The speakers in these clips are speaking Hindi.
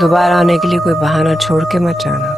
दोबारा आने के लिए कोई बहाना छोड़ के मत जाना,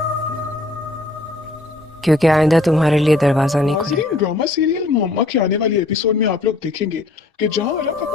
क्योंकि आइंदा तुम्हारे लिए दरवाजा नहीं खुलेगा। नाज़रीन, ड्रामा सीरियल मोहम्मा के आने वाली एपिसोड में आप लोग देखेंगे कि जहां अला का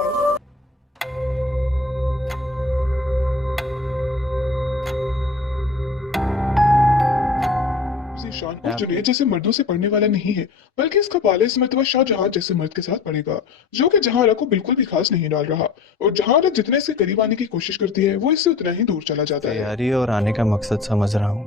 शान और जुनैद जैसे मर्दों से पढ़ने वाला नहीं है, बल्कि इसका पाला इस मर्तबा शाहजहां जैसे मर्द के साथ पड़ेगा, जो कि जहां अला को बिल्कुल भी खास नहीं डाल रहा। और जहां अला जितने इसके करीब आने की कोशिश करती है, वो इससे उतना ही दूर चला जाता है। तैयारी और आने का मकसद समझ रहा हूँ,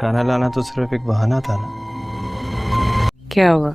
खाना लाना तो सिर्फ एक बहाना था ना। क्या हुआ?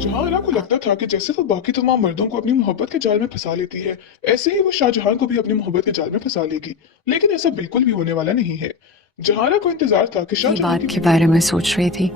जहां अला को लगता था कि जैसे वो बाकी तमाम मर्दों को अपनी मोहब्बत के जाल में फंसा लेती है, ऐसे ही वो शाहजहां को भी अपनी मोहब्बत के जाल में फंसा लेगी। लेकिन ऐसा बिल्कुल भी होने वाला नहीं है। जहां अला को इंतजार था कि शाहजहां बात के बारे में सोच रही थी।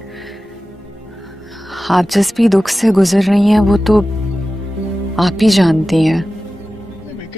आप जिस भी दुख से गुजर रही हैं वो तो आप ही जानती हैं।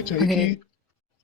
जाएगी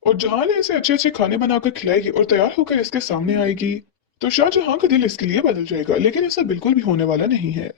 और जहां ने इसे अच्छे अच्छे खाने बनाकर खिलाएगी और तैयार होकर इसके सामने आएगी, तो शाहजहां का दिल इसके लिए बदल जाएगा। लेकिन ऐसा बिल्कुल भी होने वाला नहीं है।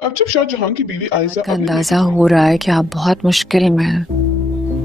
अब जब शाहजहां की बीवी आयशा का अंदाजा हो रहा है कि आप बहुत मुश्किल में हैं।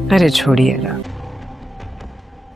अरे छोड़िए ना,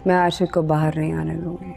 मैं आशिक को बाहर नहीं आने दूंगी।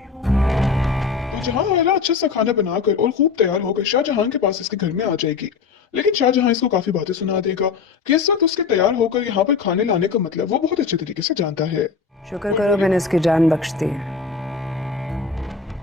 तो जहां आयला अच्छा सा खाना बनाकर और खूब तैयार होकर शाहजहां के पास इसके घर में आ जाएगी। लेकिन शाहजहां इसको काफी बातें सुना देगा कि इस वक्त उसके तैयार होकर यहाँ पर खाने लाने का मतलब वो बहुत अच्छे तरीके से जानता है। शुक्र करो मैंने उसकी जान बख्श दी है।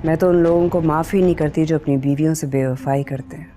मैं तो उन लोगों को माफ ही नहीं करती जो अपनी बीवियों से बेवफाई करते हैं।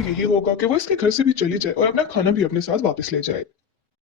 यही होगा कि वो इसके घर से भी चली जाए और अपना खाना भी अपने साथ वापस ले जाए।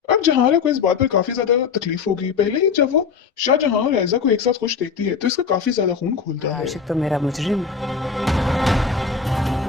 अब जहां को इस बात पर काफी ज्यादा तकलीफ होगी। पहले ही जब वो शाहजहां और आयशा को एक साथ खुश देखती है, तो इसका काफी ज्यादा खून खोलता है। आशिक तो मेरा मुजरिम है,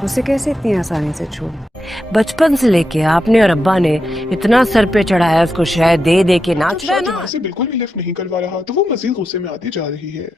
उसे कैसे इतनी आसानी से छोड़? बचपन से लेके आपने और अब्बा ने इतना सर पे चढ़ाया, उसको शायद दे दे के नाच रहा है ना। से बिल्कुल भी लिफ्ट नहीं करवा रहा, तो वो मजीद गुस्से में आती जा रही है।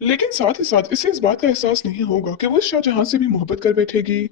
लेकिन साथ ही साथ इसे इस बात का एहसास नहीं होगा कि वो शाहजहां से भी मोहब्बत कर बैठेगी,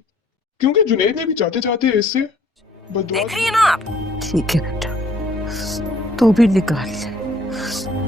क्योंकि जुनैद ने भी जाते जाते इससे देख रही है ना आप। ठीक है बेटा, तू भी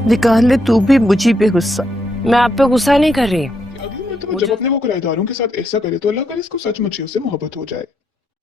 निकाल ले तू भी मुझे पे गुस्सा। मैं आप पे गुस्सा नहीं कर रही। अगली मर्तबा जब अपने वो किराएदारों के साथ ऐसा करे, तो अल्लाह करे इसको सचमुच ही उससे मोहब्बत हो जाए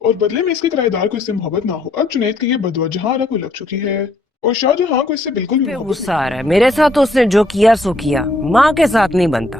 और बदले में इसके किराएदार को इससे मोहब्बत ना हो। अब जुनैद की ये बदवा जहां अला को लग चुकी है और शाहजहां को इससे बिल्कुल भी गुस्सा आ रहा है। मेरे साथ तो उसने जो किया सो किया, माँ के साथ नहीं बनता।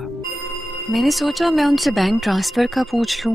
मैंने सोचा मैं उनसे बैंक ट्रांसफर का पूछ लूं।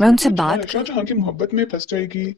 मैं उनसे बात शाहजहां की मोहब्बत में फंस जाएगी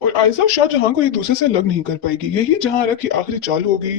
और आयशा शाहजहां को एक दूसरे से लग नहीं कर पाएगी। यही जहां अला की आखिरी चाल होगी।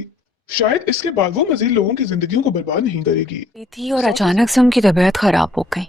शायद इसके बाद वो मजीद लोगों की जिंदगियों को बर्बाद नहीं करेगी। थी और अचानक से उनकी तबीयत खराब हो गई।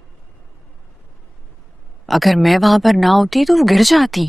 अगर मैं वहां पर ना होती तो वो गिर जाती।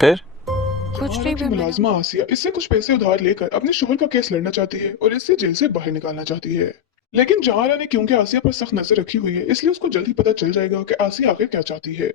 फिर कुछ नहीं, की मुलाजमा आसिया इससे कुछ पैसे उधार लेकर अपने शोहर का केस लड़ना चाहती है और इससे जेल से बाहर निकालना चाहती है। लेकिन जहां अला ने क्योंकि आसिया पर सख्त नजर रखी हुई है, इसलिए उसको जल्द ही पता चल जाएगा कि आसिया आखिर क्या चाहती है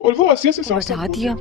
और वो आसिया से बता दिया,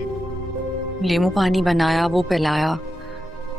नींबू पानी बनाया, वो पिलाया,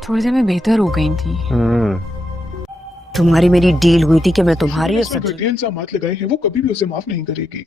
थोड़ी देर में बेहतर हो गई थी। तुम्हारी मेरी डील हुई थी कि मैं तुम्हारी इल्जामात लगाए हैं, वो कभी भी उसे माफ नहीं करेगी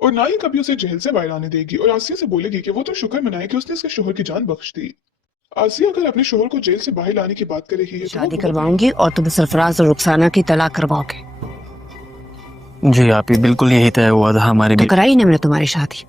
और ना ही कभी उसे जेल से बाहर आने देगी। और आसिया से बोलेगी कि वो तो शुक्र मनाए कि उसने इसके शोहर की जान बख्श दी। आसिया अगर अपने शोहर को जेल से बाहर लाने की बात कर रही है, शादी करवाऊंगी और तुम सरफराज और रुखसाना की तलाक करवाओगे। जी आप ही, बिल्कुल यही तय हुआ था हमारी। तो कराई ना मैंने तुम्हारी शादी,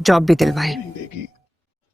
जॉब भी दिलवाई देगी।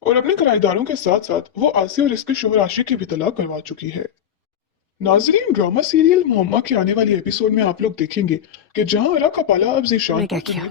और अपने किराएदारों के साथ साथ वो आसिया और इसके शोहर आशिक की भी तलाक करवा चुकी है। नाजरीन, ड्रामा सीरियल मोहम्मा के आने वाली एपिसोड में आप लोग देखेंगे कि जहां अला का पाला अब ज़ीशान क्या किया।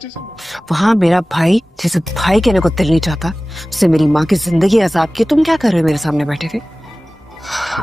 वहाँ मेरा भाई जिसे भाई कहने को दिल नहीं चाहता, उससे मेरी माँ की जिंदगी अजाब की। तुम क्या कर रहे हो मेरे सामने बैठे थे?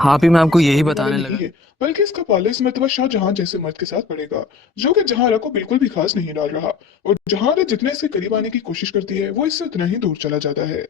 आप ही, मैं आपको यही बताने लगा। बल्कि इसका पाला इस मर्तबा शाहजहां जैसे मर्द के साथ पड़ेगा, जो कि जहां अला को बिल्कुल भी खास नहीं डाल रहा। और जहां अला जितने इसके करीब आने की कोशिश करती है, वो इससे उतना ही दूर चला जाता है।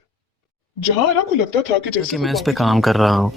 जहां अला को लगता था कि जैसे मैं इस पे काम कर रहा हूँ,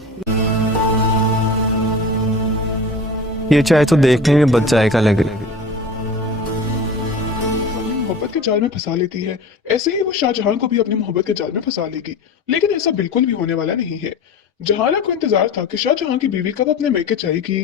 ये चाहे तो देखने में बच जाएगा, लगे मोहब्बत के जाल में फंसा लेती है, ऐसे ही वो शाहजहां को भी अपनी मोहब्बत के जाल में फंसा लेगी। लेकिन ऐसा बिल्कुल भी होने वाला नहीं है। जहां अला को इंतजार था कि शाहजहां की बीवी कब अपने मैके जाएगी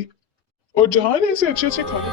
और जहां ने इसे अच्छे अच्छे खाने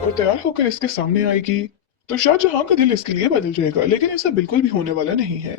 और तैयार होकर इसके सामने आएगी, तो शाहजहां का दिल इसके लिए बदल जाएगा। लेकिन ऐसा बिल्कुल भी होने वाला नहीं है।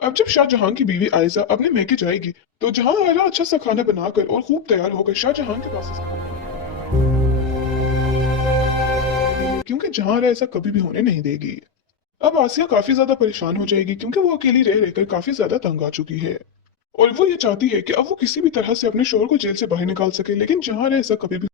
अब जब शाहजहां की बीवी आयशा अपने मैके जाएगी, तो जहां आयला अच्छा सा खाना बनाकर और खूब तैयार होकर शाहजहां के पास, क्योंकि जहां ऐसा कभी भी होने नहीं देगी। अब आसिया काफी ज्यादा परेशान हो जाएगी क्योंकि वो अकेली रह रहकर काफी ज्यादा तंग आ चुकी है और वो ये चाहती है कि अब वो किसी भी तरह से अपने शोहर को जेल से बाहर निकाल सके, लेकिन जहां ऐसा कभी भी